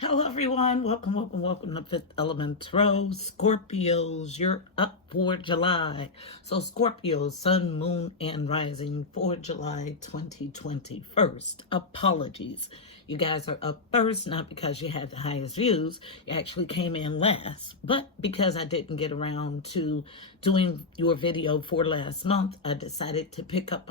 Hello, everyone. Welcome to Fifth Element Tarot. Scorpios, you're up for July. So, Scorpios, Sun, Moon, and Rising for July 2020. First, apologies. You guys are up first, not because you had the highest views. You actually came in last. But because I didn't get around to doing your video for last month, I decided to pick up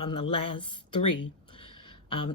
on the last three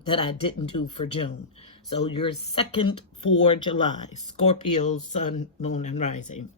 that I didn't do for June. So you're second for July, Scorpio, Sun, Moon, and Rising.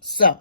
So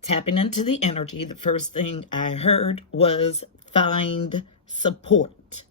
tapping into the energy, the first thing I heard was find support.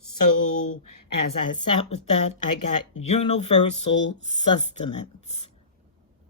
So as I sat with that, I got universal sustenance.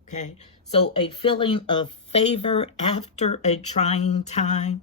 Okay. So a feeling of favor after a trying time.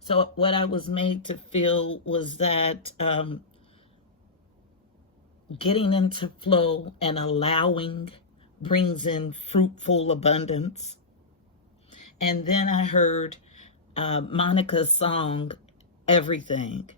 So what I was made to feel was that getting into flow and allowing brings in fruitful abundance. And then I heard Monica's song, Everything.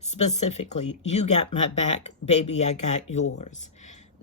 Specifically, you got my back, baby, I got yours.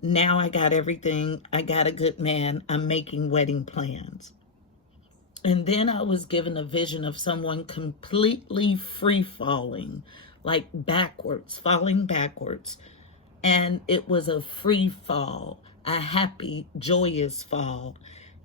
Now I got everything. I got a good man. I'm making wedding plans. And then I was given a vision of someone completely free falling, like backwards, falling backwards. And it was a free fall, a happy, joyous fall.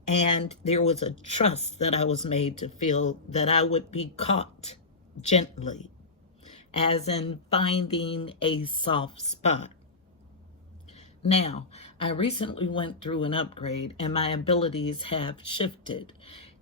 And there was a trust that I was made to feel that I would be caught gently, as in finding a soft spot. Now, I recently went through an upgrade and my abilities have shifted.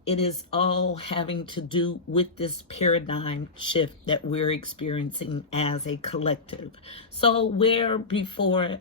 It is all having to do with this paradigm shift that we're experiencing as a collective. So where before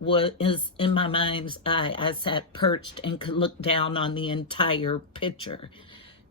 was in my mind's eye, I sat perched and could look down on the entire picture.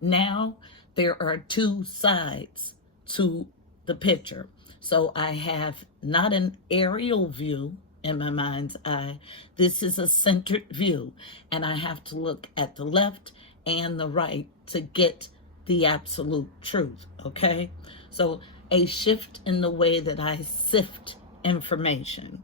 Now there are two sides to the picture. So I have not an aerial view in my mind's eye. This is a centered view, and I have to look at the left and the right to get the absolute truth, okay? So a shift in the way that I sift information.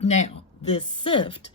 Now, this shift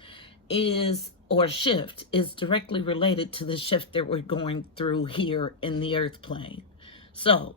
is directly related to the shift that we're going through here in the earth plane. So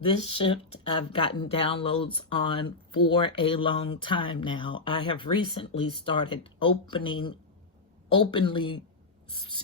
this shift I've gotten downloads on for a long time now. I have recently started openly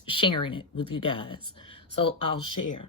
sharing it with you guys. So I'll share.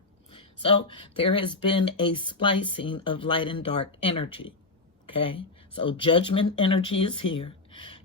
So there has been a splicing of light and dark energy. Okay. So judgment energy is here.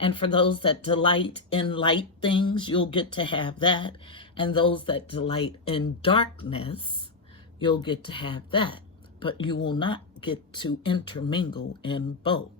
And for those that delight in light things, you'll get to have that. And those that delight in darkness, you'll get to have that. But you will not get to intermingle in both.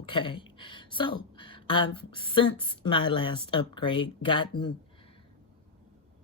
Okay. So I've, since my last upgrade, gotten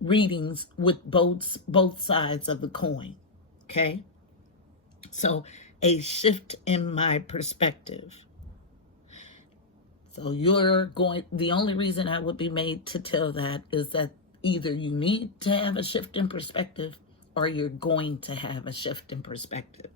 readings with both sides of the coin. Okay. So a shift in my perspective. So the only reason I would be made to tell that is that either you need to have a shift in perspective or you're going to have a shift in perspective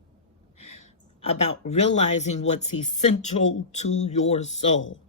about realizing what's essential to your soul.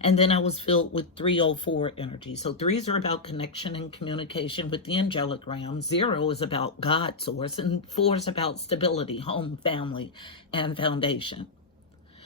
And then I was filled with 304 energy. So threes are about connection and communication with the angelic realm. 0 is about God source. And 4 is about stability, home, family, and foundation.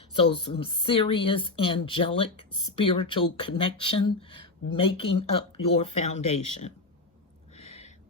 So some serious angelic spiritual connection making up your foundation.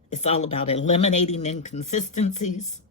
It's all about eliminating inconsistencies,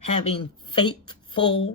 having faithful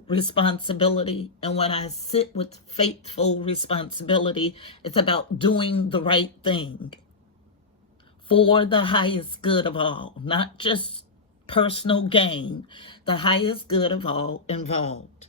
responsibility. And when I sit with faithful responsibility, it's about doing the right thing for the highest good of all, not just personal gain, the highest good of all involved.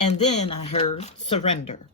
And then I heard surrender.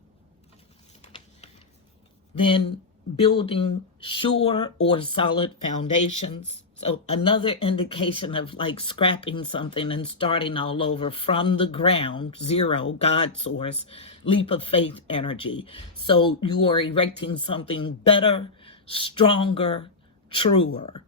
Then building sure or solid foundations. So another indication of like scrapping something and starting all over from the ground, 0, God source, leap of faith energy. So you are erecting something better, stronger, truer.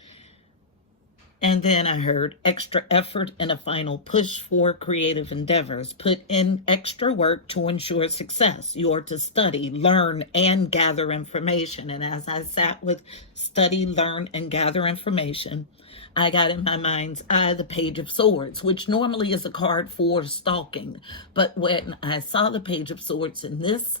And then I heard extra effort and a final push for creative endeavors. Put in extra work to ensure success. You are to study, learn, and gather information. And as I sat with study, learn, and gather information, I got in my mind's eye the Page of Swords, which normally is a card for stalking. But when I saw the Page of Swords in this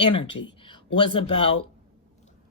energy, was about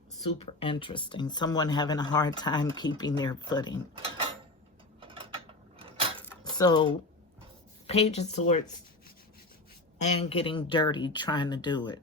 super interesting. Someone having a hard time keeping their footing. So, Page of Swords and getting dirty trying to do it.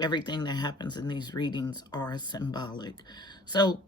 Everything that happens in these readings are symbolic. So,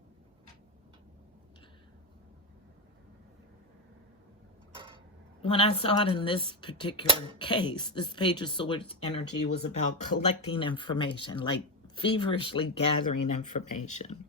when I saw it in this particular case, this Page of Swords energy was about collecting information, like feverishly gathering information.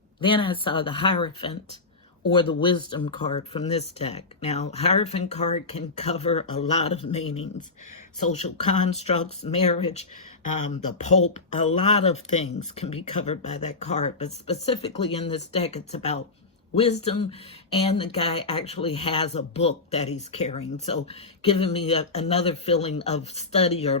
Then I saw the Hierophant or the Wisdom card from this deck. Now, Hierophant card can cover a lot of meanings. Social constructs, marriage, the Pope, a lot of things can be covered by that card. But specifically in this deck, it's about wisdom, and the guy actually has a book that he's carrying. So giving me another feeling of study or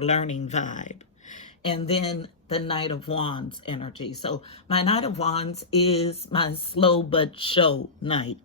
learning vibe. And then the Knight of Wands energy. So my Knight of Wands is my slow but sure knight.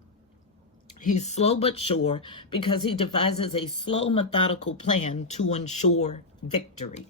He's slow but sure because he devises a slow, methodical plan to ensure victory.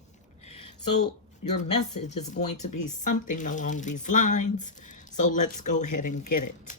So your message is going to be something along these lines. So let's go ahead and get it.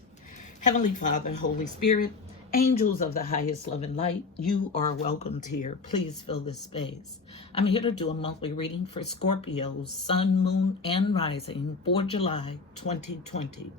Heavenly Father, Holy Spirit, angels of the highest love and light, you are welcomed here. Please fill this space. I'm here to do a monthly reading for Scorpio's Sun, Moon, and Rising for July 2020.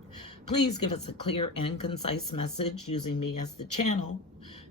Please give us a clear and concise message using me as the channel.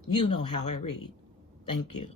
You know how I read. Thank you.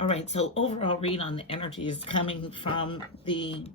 All right, so overall read on the energy is coming from the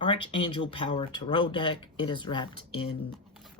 Archangel Power Tarot deck. It is wrapped in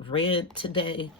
red today,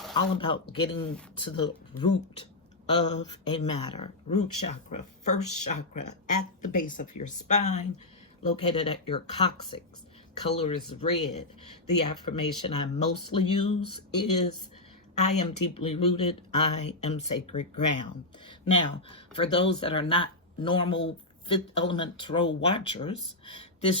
all about getting to the root of a matter. Root chakra, first chakra at the base of your spine, located at your coccyx. Color is red. The affirmation I mostly use is, I am deeply rooted, I am sacred ground. Now, for those that are not normal fifth element tarot watchers, this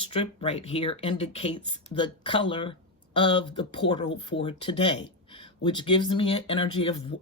strip right here indicates the color of the portal for today, which gives me an energy of,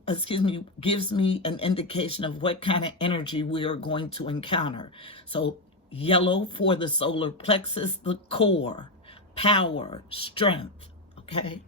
gives me an indication of what kind of energy we are going to encounter. So yellow for the solar plexus, the core, power, strength, okay?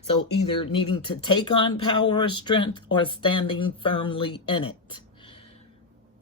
So either needing to take on power or strength or standing firmly in it.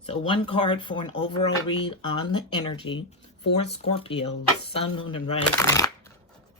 So one card for an overall read on the energy for Scorpio, Sun, Moon, and Rising.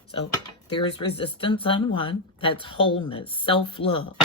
So there is resistance on one. That's wholeness, self-love.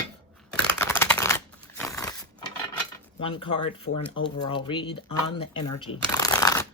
One card for an overall read on the energy.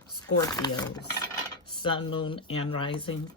Scorpios, Sun, Moon, and Rising,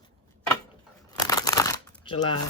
July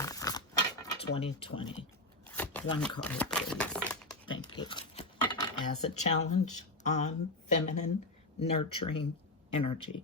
2020. One card, please. Thank you. As a challenge on feminine nurturing energy.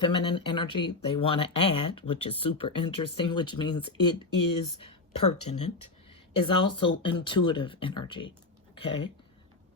Feminine energy they want to add, which is super interesting, which means it is pertinent, is also intuitive energy. Okay?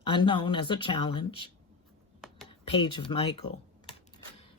Unknown as a challenge. Page of Michael.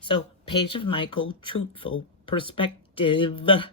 So, Page of Michael, truthful, perspective.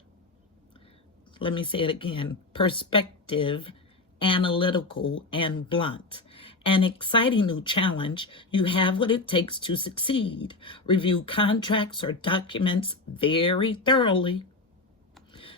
Let me say it again. Perspective, analytical, and blunt. An exciting new challenge. You have what it takes to succeed. Review contracts or documents very thoroughly.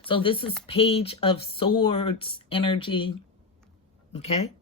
So this is Page of Swords energy. Okay?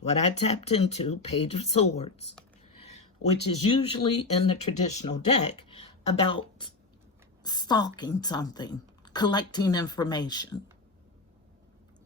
What I tapped into, Page of Swords, which is usually in the traditional deck about stalking something, collecting information,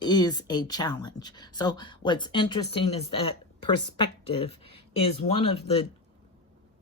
is a challenge. So what's interesting is that perspective is one of the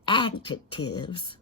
adjectives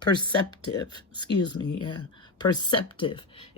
perceptive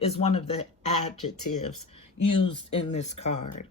is one of the adjectives used in this card.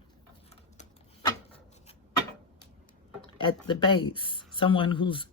At the base, someone who's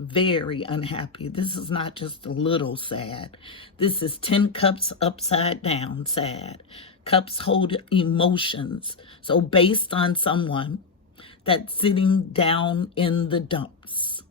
very unhappy. This is not just a little sad. This is 10 cups upside down sad. Cups hold emotions. So based on someone that's sitting down in the dumps.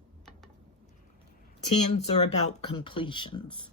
Tens are about completions,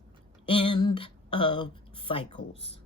end of cycles.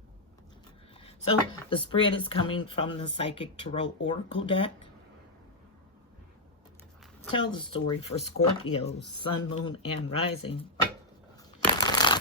So the spread is coming from the Psychic Tarot Oracle deck. Tell the story for Scorpio, Sun, Moon, and Rising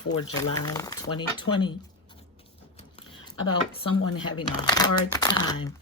for July 2020 about someone having a hard time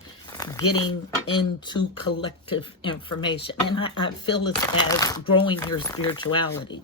getting into collective information. And I feel this as growing your spirituality,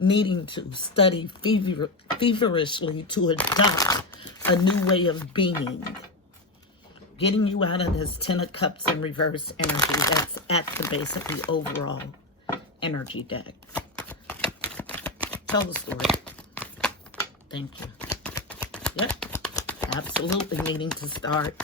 needing to study feverishly to adopt a new way of being, getting you out of this 10 of Cups in reverse energy that's at the base of the overall energy deck. Tell the story. Thank you. Yep, absolutely needing to start.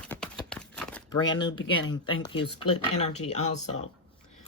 Brand new beginning. Thank you. Split energy also,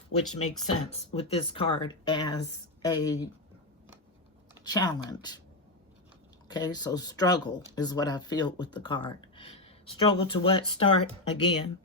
which makes sense with this card as a challenge. Okay, so struggle is what I feel with the card. Struggle to what? Start again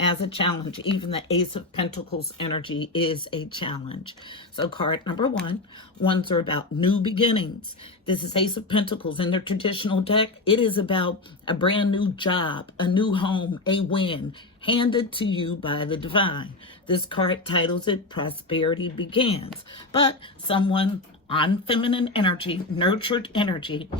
as a challenge. Even the Ace of Pentacles energy is a challenge. So card number one, ones are about new beginnings. This is Ace of Pentacles in their traditional deck. It is about a brand new job, a new home, a win handed to you by the divine. This card titles it Prosperity Begins. But someone on feminine energy, nurtured energy,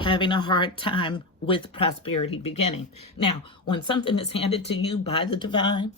having a hard time with prosperity beginning. Now, when something is handed to you by the divine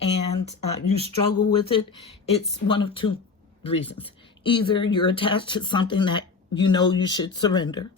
and you struggle with it, it's one of two reasons. Either you're attached to something that you know you should surrender,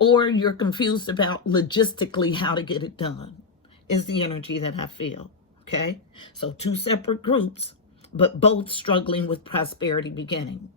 or you're confused about logistically how to get it done, is the energy that I feel. Okay? So two separate groups, but both struggling with prosperity beginning.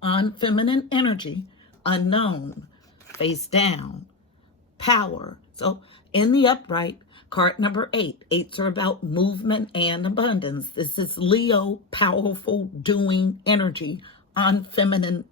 On feminine energy, unknown, face down, power. So in the upright, card number 8. 8s are about movement and abundance. This is Leo, powerful, doing energy on feminine.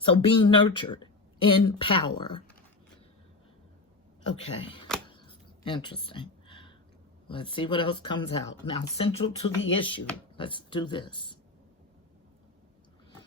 So being nurtured in power. Okay, interesting. Let's see what else comes out. Now, central to the issue. Let's do this.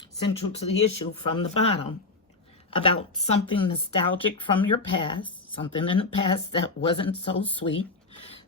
Central to the issue from the bottom, about something nostalgic from your past, something in the past that wasn't so sweet.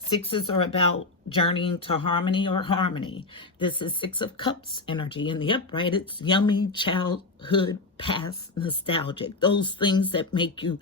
6s are about journeying to harmony or harmony. This is 6 of Cups energy. In the upright, it's yummy childhood past nostalgic. Those things that make you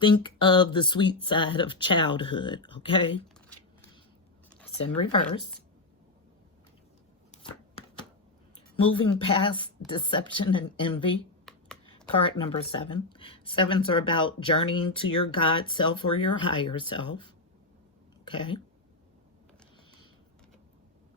think of the sweet side of childhood, okay? It's in reverse. Moving past deception and envy, card number 7. 7s are about journeying to your God self or your higher self. Okay.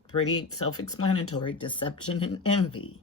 Pretty self-explanatory, deception and envy.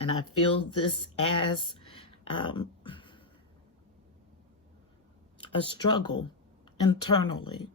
And I feel this as a struggle internally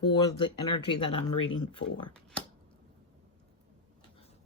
for the energy that I'm reading for.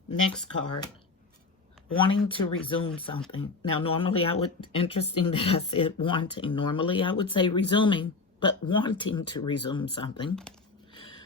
Next card. Wanting to resume something. Now, normally I would, interesting that I said wanting. Normally I would say resuming, but wanting to resume something.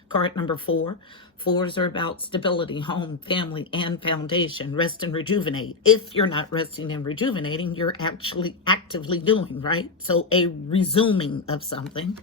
Card number 4. 4s are about stability, home, family, and foundation. Rest and rejuvenate. If you're not resting and rejuvenating, you're actually actively doing, right? So a resuming of something,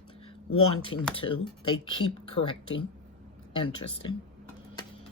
wanting to. They keep correcting. Interesting.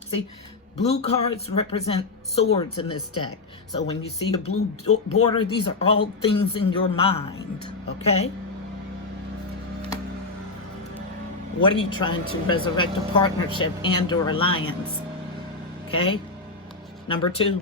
See, blue cards represent swords in this deck. So when you see a blue border, these are all things in your mind, okay? What are you trying to resurrect? A partnership and or alliance, okay? Number 2,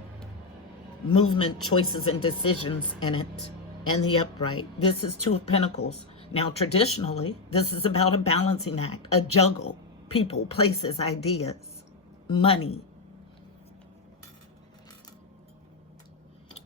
movement, choices, and decisions in it. And the upright. This is 2 of Pentacles. Now, traditionally, this is about a balancing act, a juggle. People, places, ideas, money.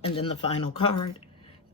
And then the final card,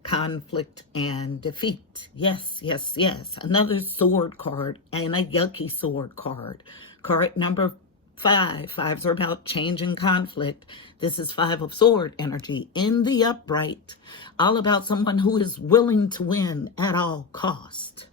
conflict and defeat. Yes, yes, yes. Another sword card and a yucky sword card. Card number Fives are about change and conflict. This is Five of Sword energy in the upright, all about someone who is willing to win at all cost.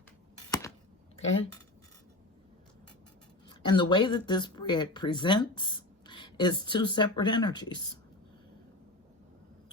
Okay? And the way that this spread presents is two separate energies.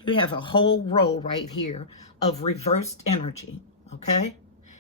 You have a whole row right here of reversed energy, okay?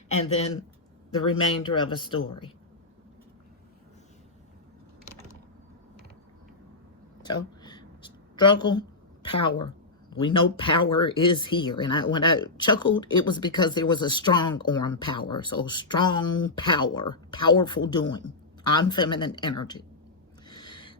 And then the remainder of a story. So, struggle, power. We know power is here. And when I chuckled, it was because there was a strong arm power. So, strong power, powerful doing on feminine energy.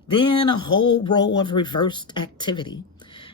Then a whole row of reversed activity.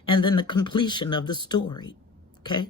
And then the completion of the story, okay?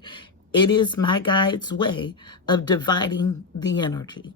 It is my guide's way of dividing the energy.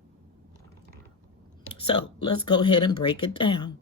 So let's go ahead and break it down.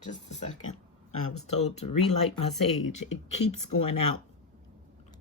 Just a second. I was told to relight my sage. It keeps going out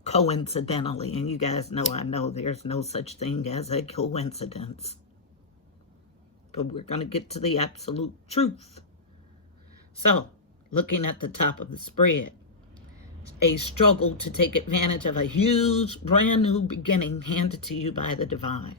coincidentally. And you guys know I know there's no such thing as a coincidence. But we're going to get to the absolute truth. So, looking at the top of the spread, a struggle to take advantage of a huge, brand new beginning handed to you by the divine.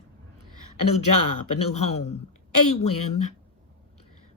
A new job, a new home, a win.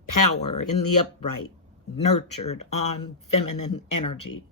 Power in the upright, nurtured on feminine energy.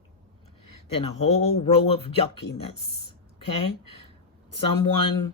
Then a whole row of yuckiness, okay? Someone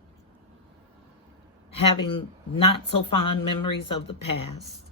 having not so fond memories of the past.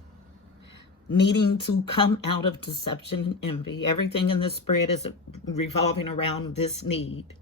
Needing to come out of deception and envy. Everything in this spread is revolving around this need.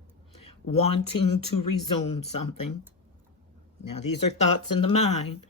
Wanting to resume something. Now, these are thoughts in the mind.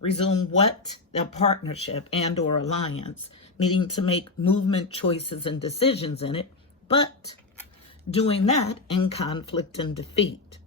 Resume what? A partnership and or alliance. Needing to make movement choices and decisions in it. But doing that in conflict and defeat.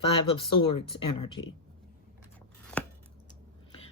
Five of Swords energy.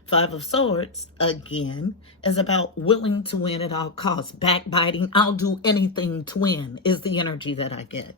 Five of Swords, again, is about willing to win at all costs. Backbiting, I'll do anything to win, is the energy that I get.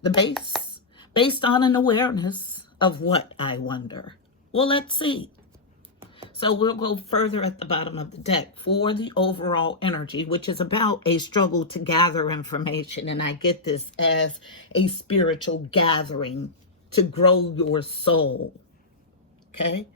The base, based on an awareness of what, I wonder. Well, let's see. So we'll go further at the bottom of the deck for the overall energy, which is about a struggle to gather information. And I get this as a spiritual gathering to grow your soul. Okay?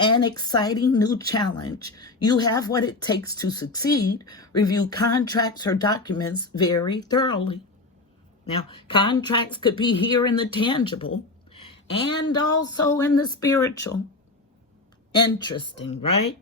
An exciting new challenge. You have what it takes to succeed. Review contracts or documents very thoroughly. Now, contracts could be here in the tangible and also in the spiritual. Interesting, right?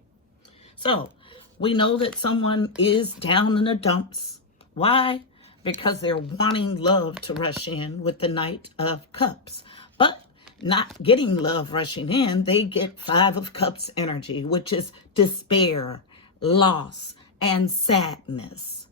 So, we know that someone is down in the dumps. Why? Because they're wanting love to rush in with the Knight of Cups. But not getting love rushing in, they get Five of Cups energy, which is despair, loss, and sadness.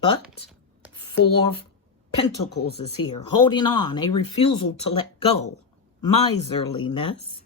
But Four of Pentacles is here, holding on, a refusal to let go, miserliness.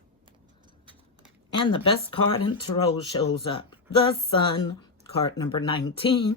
And the best card in Tarot shows up, the Sun, card number 19.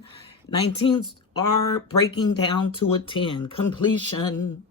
19s are breaking down to a 10, completion.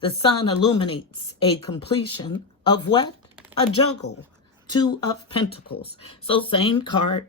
The Sun illuminates a completion of what? A juggle. Two of Pentacles. So same card.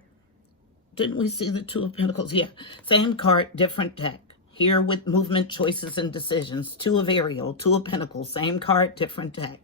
Didn't we see the Two of Pentacles? Yeah. Same card, different deck. Here with movement, choices, and decisions. Two of Ariel, Two of Pentacles. Same card, different deck.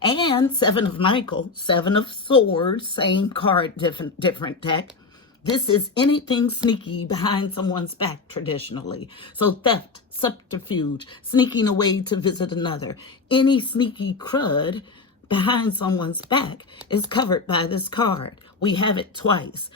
And Seven of Michael, Seven of Swords. Same card, different deck. This is anything sneaky behind someone's back traditionally. So theft, subterfuge, sneaking away to visit another. Any sneaky crud behind someone's back is covered by this card. We have it twice.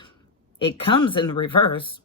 It comes in reverse,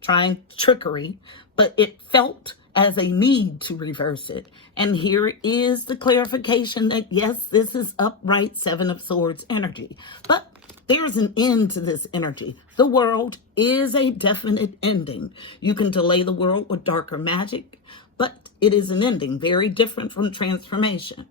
trying trickery, but it felt as a need to reverse it. And here is the clarification that yes, this is upright Seven of Swords energy. But there's an end to this energy. The world is a definite ending. You can delay the world with darker magic, but it is an ending, very different from transformation.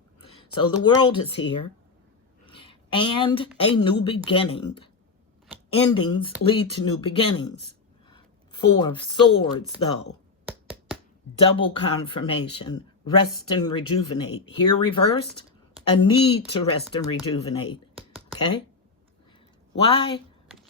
So the world is here and a new beginning. Endings lead to new beginnings. Four of Swords, though. Double confirmation. Rest and rejuvenate. Here reversed, a need to rest and rejuvenate. Okay? Why?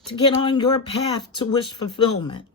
To get on your path to wish fulfillment,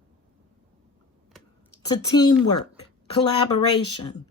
to teamwork, collaboration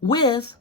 with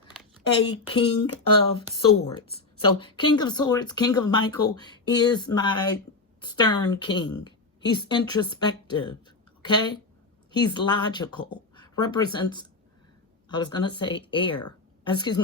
a King of Swords. So King of Swords, King of Michael, is my stern king. He's introspective, okay? He's logical, represents, I was going to say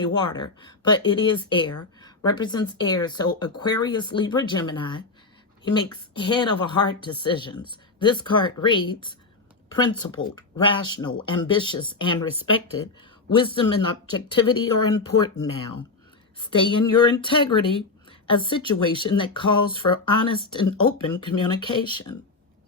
water, but it is air, represents air. So Aquarius, Libra, Gemini, he makes head over heart decisions. This card reads, principled, rational, ambitious, and respected. Wisdom and objectivity are important now. Stay in your integrity, a situation that calls for honest and open communication.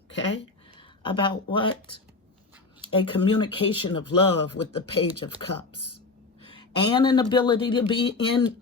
Okay? About what? A communication of love with the Page of Cups. And an ability to be in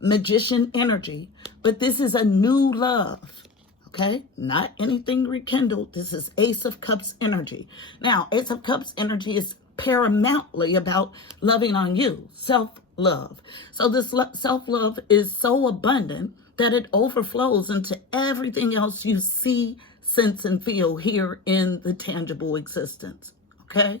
magician energy. But this is a new love. Okay? Not anything rekindled. This is Ace of Cups energy. Now, Ace of Cups energy is paramountly about loving on you, self-love. So this self-love is so abundant that it overflows into everything else you see, sense, and feel here in the tangible existence. Okay?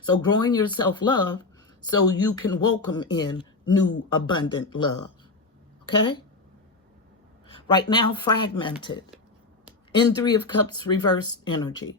So growing your self-love so you can welcome in new abundant love. Okay? Right now, fragmented in Three of Cups reverse energy.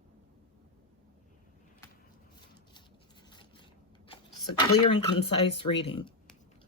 It's a clear and concise reading.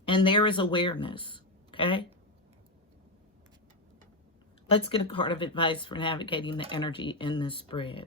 And there is awareness. Okay? Let's get a card of advice for navigating the energy in this spread.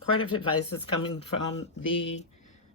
Card of advice is coming from the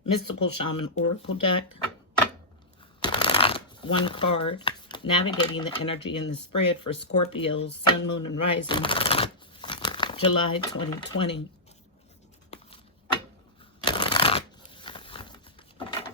Mystical Shaman Oracle deck. One card, navigating the energy in the spread for Scorpios, Sun, Moon, and Rising, July 2020.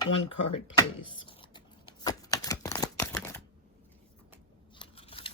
One card, please.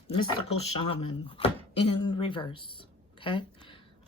Mystical Shaman in reverse. Okay?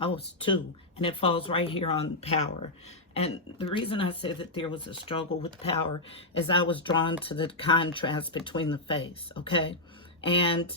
Oh, it's two. And it falls right here on power. And the reason I say that there was a struggle with power is I was drawn to the contrast between the face, okay? And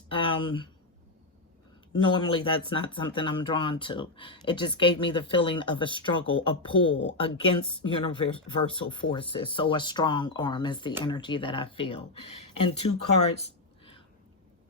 normally that's not something I'm drawn to. It just gave me the feeling of a struggle, a pull against universal forces. So a strong arm is the energy that I feel. And two cards,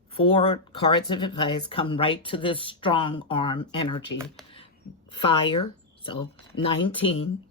4 cards of advice come right to this strong arm energy. Fire, so 19.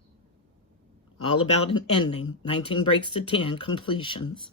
All about an ending. 19 breaks to 10, completions.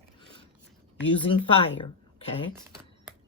Using fire, okay?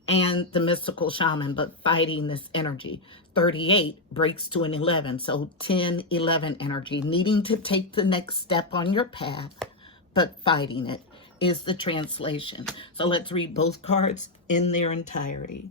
And the Mystical Shaman, but fighting this energy. 38 breaks to an 11, so 10, 11 energy. Needing to take the next step on your path, but fighting it is the translation. So let's read both cards in their entirety.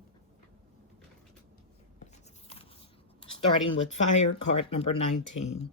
Starting with fire, card number 19.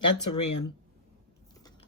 That's a Ren.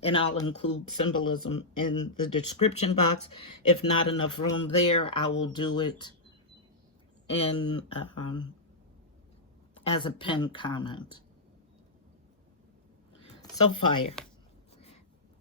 And I'll include symbolism in the description box. If not enough room there, I will do it in as a pinned comment. So fire,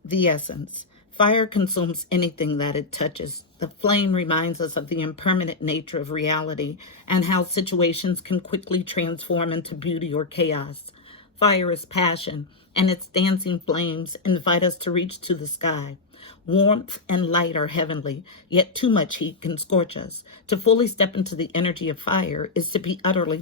the essence. Fire consumes anything that it touches. The flame reminds us of the impermanent nature of reality and how situations can quickly transform into beauty or chaos. Fire is passion, and its dancing flames invite us to reach to the sky. Warmth and light are heavenly, yet too much heat can scorch us. To fully step into the energy of fire is to be utterly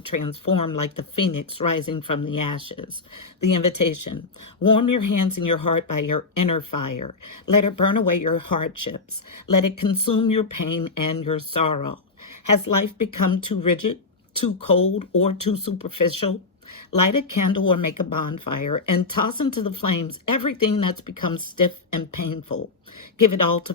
transformed like the phoenix rising from the ashes. The invitation: warm your hands and your heart by your inner fire. Let it burn away your hardships. Let it consume your pain and your sorrow. Has life become too rigid, too cold, or too superficial? Light a candle or make a bonfire and toss into the flames everything that's become stiff and painful. Give it all to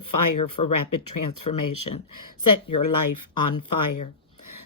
fire for rapid transformation. Set your life on fire.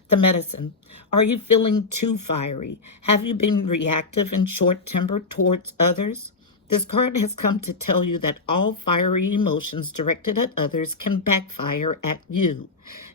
The medicine. Are you feeling too fiery? Have you been reactive and short-tempered towards others? This card has come to tell you that all fiery emotions directed at others can backfire at you.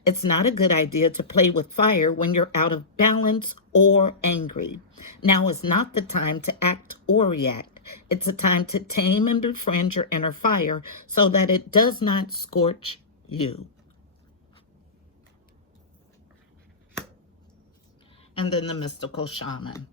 It's not a good idea to play with fire when you're out of balance or angry. Now is not the time to act or react. It's a time to tame and befriend your inner fire so that it does not scorch you. And then the mystical shaman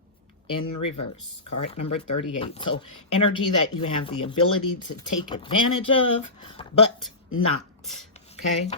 in reverse, card number 38. So energy that you have the ability to take advantage of, but not, okay?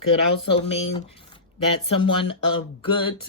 Could also mean that someone of good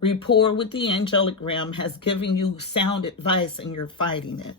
rapport with the angelic realm has given you sound advice and you're fighting it.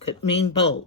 Could mean both.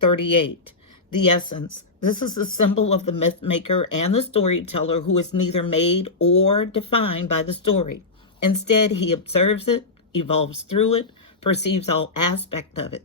38. The essence. This is the symbol of the myth maker and the storyteller who is neither made or defined by the story. Instead, he observes it, evolves through it, perceives all aspects of it.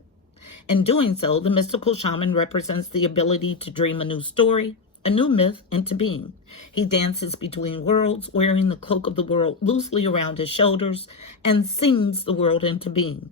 In doing so, the mystical shaman represents the ability to dream a new story, a new myth into being. He dances between worlds, wearing the cloak of the world loosely around his shoulders, and sings the world into being.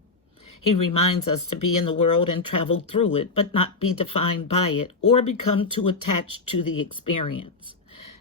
He reminds us to be in the world and travel through it, but not be defined by it or become too attached to the experience.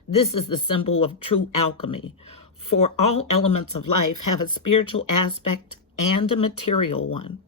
This is the symbol of true alchemy, for all elements of life have a spiritual aspect and a material one.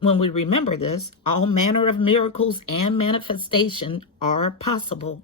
When we remember this, all manner of miracles and manifestation are possible.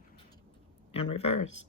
In reverse.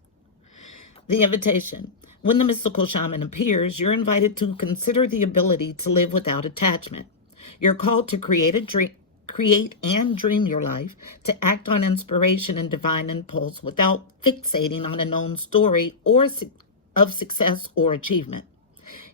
The invitation. When the mystical shaman appears, you're invited to consider the ability to live without attachment. You're called to create and dream your life, to act on inspiration and divine impulse without fixating on a known story or of success or achievement.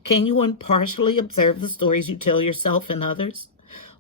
Can you impartially observe the stories you tell yourself and others?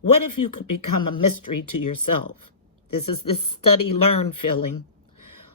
What if you could become a mystery to yourself? This is this study learn feeling.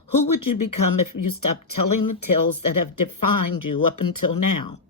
Who would you become if you stopped telling the tales that have defined you up until now?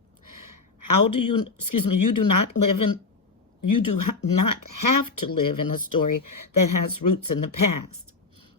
You do not have to live in a story that has roots in the past.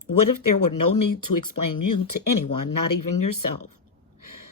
What if there were no need to explain you to anyone, not even yourself?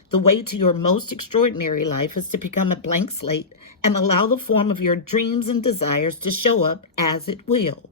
The way to your most extraordinary life is to become a blank slate and allow the form of your dreams and desires to show up as it will.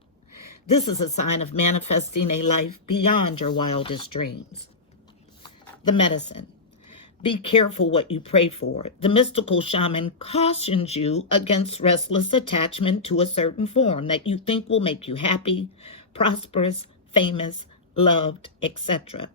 This is a sign of manifesting a life beyond your wildest dreams. The medicine. Be careful what you pray for. The mystical shaman cautions you against restless attachment to a certain form that you think will make you happy, prosperous, famous, loved, etc.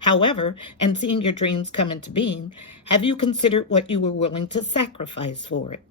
However, in seeing your dreams come into being, have you considered what you were willing to sacrifice for it?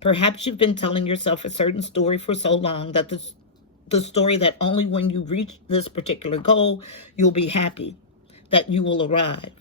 Perhaps you've been telling yourself a certain story for so long that the story that only when you reach this particular goal, you'll be happy, that you will arrive.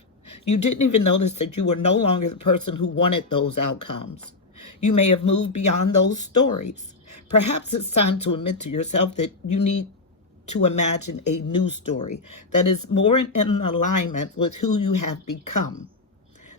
You didn't even notice that you were no longer the person who wanted those outcomes. You may have moved beyond those stories. Perhaps it's time to admit to yourself that you need to imagine a new story that is more in alignment with who you have become.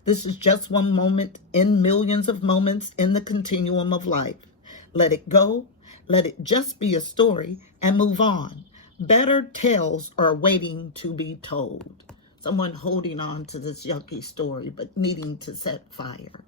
This is just one moment in millions of moments in the continuum of life. Let it go. Let it just be a story and move on. Better tales are waiting to be told. Someone holding on to this yucky story, but needing to set fire.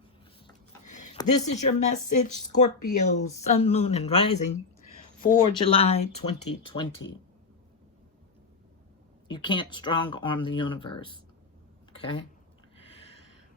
This is your message, Scorpio, Sun, Moon, and Rising for July 2020. You can't strong arm the universe, okay?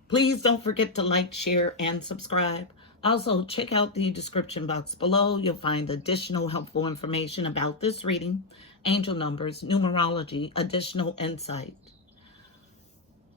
Please don't forget to like, share, and subscribe. Also, check out the description box below. You'll find additional helpful information about this reading, angel numbers, numerology, additional insight.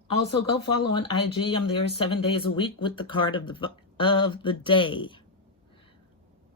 Also, go follow on IG. I'm there 7 days a week with the card of the day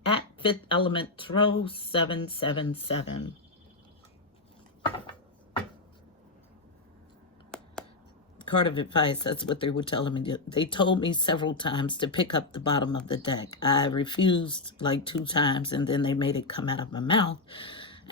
at Fifth Element Tarot 777. Card of advice, that's what they were telling me. They told me several times to pick up the bottom of the deck. I refused like 2 times, and then they made it come out of my mouth.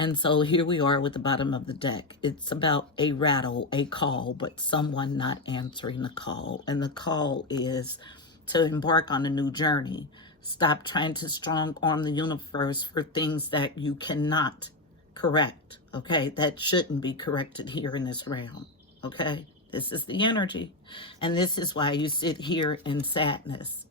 And so here we are with the bottom of the deck. It's about a rattle, a call, but someone not answering the call. And the call is to embark on a new journey. Stop trying to strong arm the universe for things that you cannot correct, okay? That shouldn't be corrected here in this realm, okay? This is the energy. And this is why you sit here in sadness.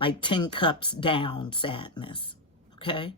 like 10 cups down sadness. Okay?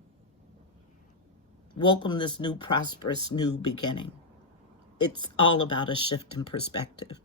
Welcome this new prosperous new beginning. It's all about a shift in perspective.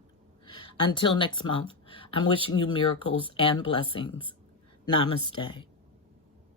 Until next month, I'm wishing you miracles and blessings. Namaste.